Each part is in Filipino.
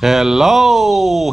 Hello!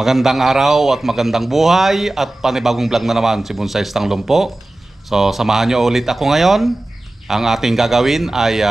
Magandang araw at magandang buhay at panibagong vlog na naman si Bonsai Stanglong po. So samahan nyo ulit ako ngayon. Ang ating gagawin ay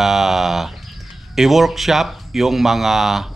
i-workshop yung mga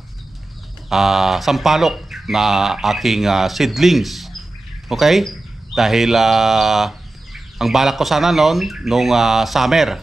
sampalok na aking seedlings. Okay? Dahil ang balak ko sana noon nung summer,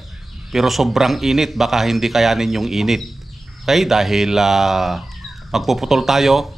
pero sobrang init, baka hindi kayanin yung init. Okay, dahil magpuputol tayo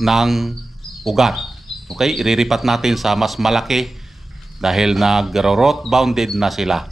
ng ugat. Okay, iriripat natin sa mas malaki dahil nag-root bounded na sila.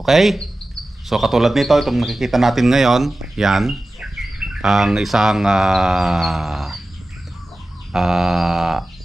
Okay? So katulad nito, itong nakikita natin ngayon, yan ang isang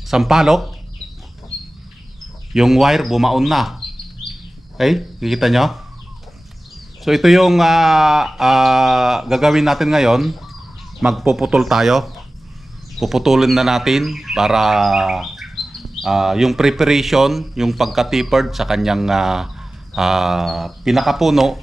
sampalok. Yung wire bumaon na. Okay, kikita nyo? So ito yung gagawin natin ngayon. Magpuputol tayo. Puputulin na natin para yung preparation, yung pagka-tapered sa kanyang pinakapuno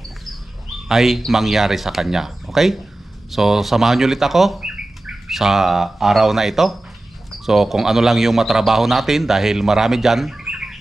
ay mangyari sa kanya. Okay? So samahan nyo ulit ako sa araw na ito. So kung ano lang yung matrabaho natin, dahil marami dyan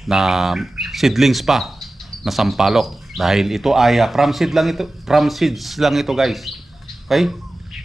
na seedlings pa na sampalok. Dahil ito ay from seeds lang ito guys. Okay?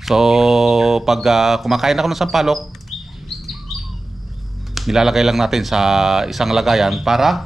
So pag kumakain ako ng sampalok, nilalagay lang natin sa isang lagayan para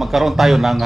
magkaroon tayo ng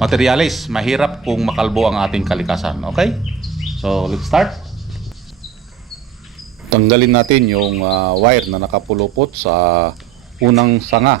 materialis. Mahirap kung makalbo ang ating kalikasan. Okay? So let's start. Tanggalin natin yung wire na nakapulupot sa unang sanga.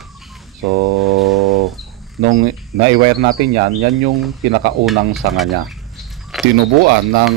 So nung na-wire natin yan yung pinakaunang sanga niya. Tinubuan ng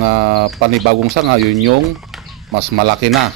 panibagong sanga, yun yung mas malaki na.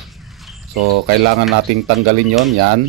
So kailangan nating tanggalin yon, yan,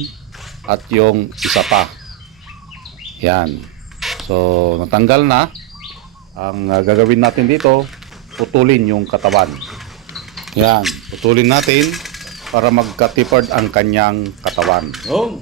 at yung isa pa. Yan. So natanggal na. Ang gagawin natin dito, putulin yung katawan. Yan, putulin natin para magka-tapered ang kanyang katawan. Oh,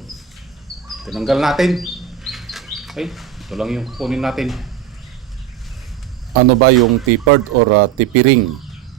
tinanggal natin. Okay, ito lang yung kunin natin. Ano ba yung tapered or tapering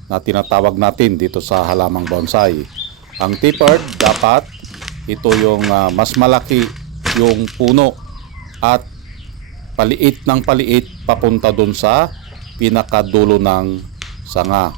na tinatawag natin dito sa halamang bonsai? Ang tapered, dapat ito yung mas malaki yung puno at paliit ng paliit papunta dun sa pinakadulo ng sanga.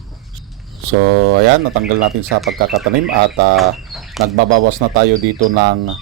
So ayan, natanggal natin sa pagkakatanim at nagbabawas na tayo dito ng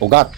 ugat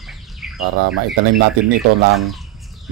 para maitanim natin ito ng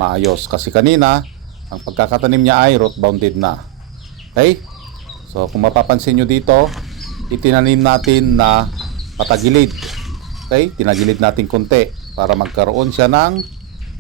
maayos. Kasi kanina, ang pagkakatanim niya ay root bounded na. Okay? So kung mapapansin nyo dito, itinanim natin na patagilid. Okay? Tinagilid natin konti para magkaroon siya ng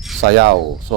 sayaw. So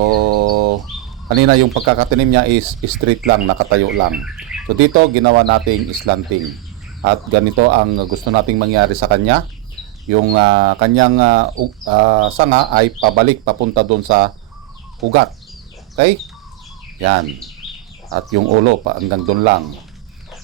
kanina yung pagkakatanim niya is straight lang, nakatayo lang. So dito ginawa nating slanting. At ganito ang gusto nating mangyari sa kanya. Yung kanyang sanga ay pabalik papunta doon sa ugat. Okay? Yan. At yung ulo hanggang doon lang.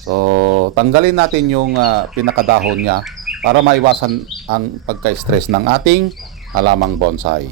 So tanggalin natin yung pinakadahon niya para maiwasan ang pagka-stress ng ating halamang bonsai.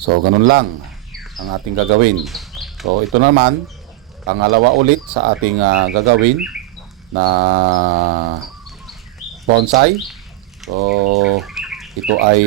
So ganun lang ang ating gagawin. So ito naman pangalawa ulit sa ating gagawin na bonsai. So ito ay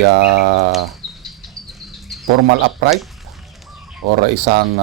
formal upright or isang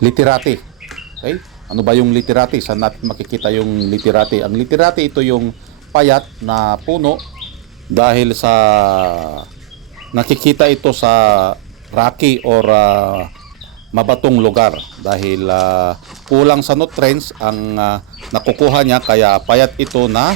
literati. Okay? Ano ba yung literati? Saan natin makikita yung literati? Ang literati, ito yung payat na puno dahil sa nakikita ito sa rocky or mabatong lugar dahil kulang sa nutrients ang nakukuha niya, kaya payat ito na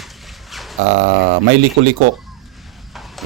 may liko-liko.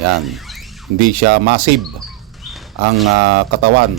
Yan. Hindi siya massive ang katawan.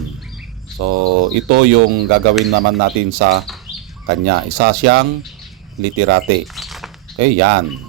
So ito yung gagawin naman natin sa kanya. Isa siyang literate. Okay, yan.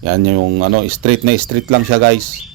Yan yung straight na straight lang siya guys.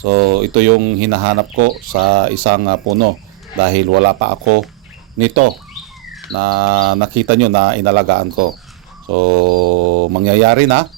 So ito yung hinahanap ko sa isang puno dahil wala pa ako nito na nakita nyo na inalagaan ko. So mangyayari na.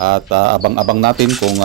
At abang-abang natin kung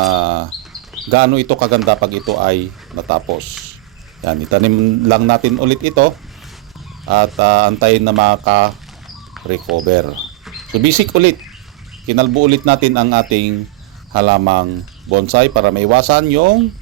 gaano ito kaganda pag ito ay natapos. Yan, itanim lang natin ulit ito. at antayin na maka-recover. So basic ulit, kinalbo ulit natin ang ating halamang bonsai para maiwasan yung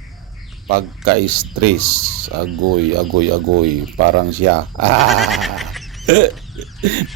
pagka-stress. Agoy, agoy, agoy. Parang siya.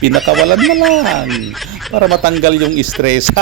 Pinakawalan na lang para matanggal yung stress.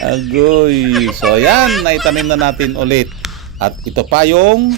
Agoy. So yan, naitanim na natin ulit. At ito pa yung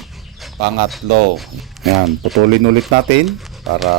pangatlo. Yan, putulin ulit natin para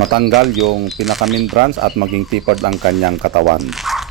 matanggal yung pinaka-main branch at maging tapered ang kanyang katawan.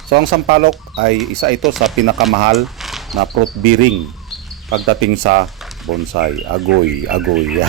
So ang sampalok ay isa ito sa pinakamahal na fruit bearing pagdating sa bonsai. Agoy, agoy.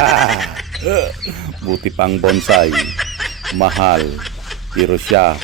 Buti pang bonsai. Mahal. Pero siya,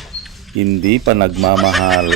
hindi pa nagmamahal.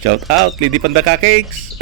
Shout out, Lady Pandaka Cakes.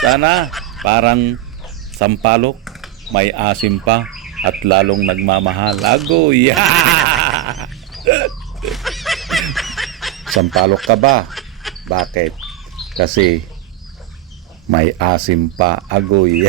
Sana parang sampalok, may asim pa at lalong nagmamahal. Agoy. Sampalok ka ba? Bakit? Kasi may asim pa. Agoy.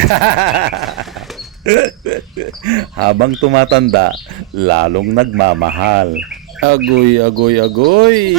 Habang tumatanda, lalong nagmamahal. Agoy, agoy, agoy.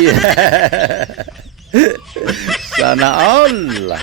Sana all.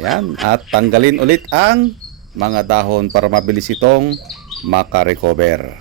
Yan. At tanggalin ulit ang mga dahon para mabilis itong makarecover.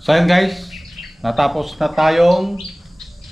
So yan guys, natapos na tayong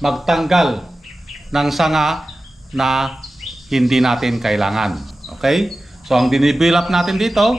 magtanggal ng sanga na hindi natin kailangan. Okay? So ang dinibuild natin dito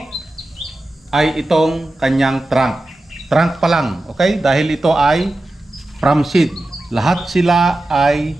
ay itong kanyang trunk. Trunk pa lang. Okay? Dahil ito ay from seed. Lahat sila ay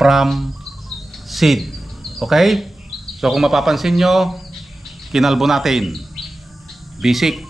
from seed. Okay? So kung mapapansin nyo, kinalbo natin. Basic.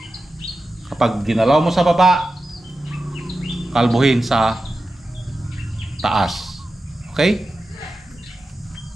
Kapag ginalaw mo sa baba, kalbuhin sa taas. Okay?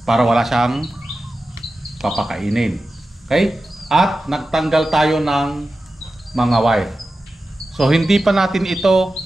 Para wala siyang papakainin. Okay? At nagtanggal tayo ng mga wire. So hindi pa natin ito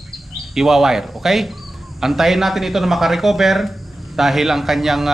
iwa-wire. Okay? Antayin natin ito na makarecover dahil ang kanyang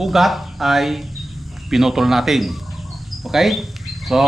ugat ay pinutol natin. Okay? So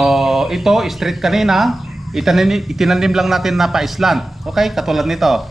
ito straight kanina, itinanim lang natin na pa-slant. Okay? Katulad nito.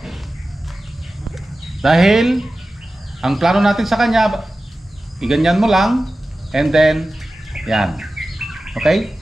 Dahil ang plano natin sa kanya, iganyan mo lang and then yan. Okay?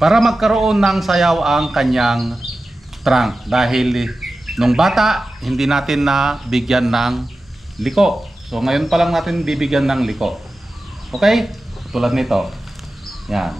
Para magkaroon ng sayaw ang kanyang trunk dahil nung bata hindi natin na bigyan ng liko. So ngayon pa lang natin bibigyan ng liko. Okay? Tulad nito. Yan.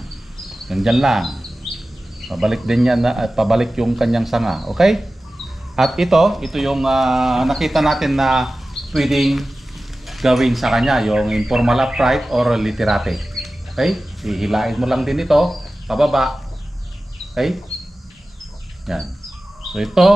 Ganyan lang. Pabalik din yan na pabalik yung kanyang sanga. Okay? At ito yung nakita natin na pwedeng gawin sa kanya, yung informal upright or literate. Okay? Hihilain mo lang din ito pababa. Okay? Yan. So ito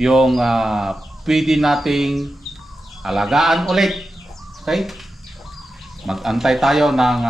yung pwede nating alagaan ulit. Okay? Mag-antay tayo ng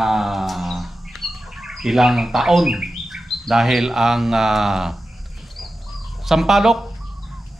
ilang taon dahil ang sampalok,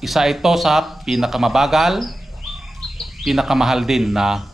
isa ito sa pinakamabagal, pinakamahal din na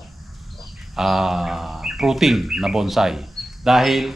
fruiting na bonsai dahil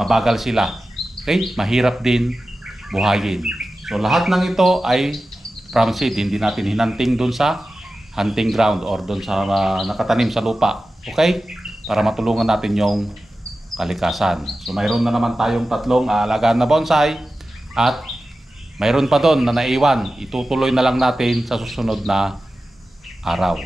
mabagal sila. Okay? Mahirap din buhayin. So lahat ng ito ay from seed, hindi natin hinanting dun sa hunting ground or dun sa nakatanim sa lupa. Okay? Para matulungan natin yung kalikasan. So mayroon na naman tayong tatlong alagaan na bonsai at mayroon pa doon na naiwan. Itutuloy na lang natin sa susunod na araw.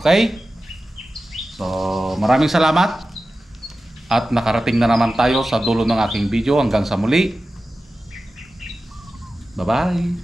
Okay? So maraming salamat at nakarating na naman tayo sa dulo ng aking video. Hanggang sa muli. Bye-bye.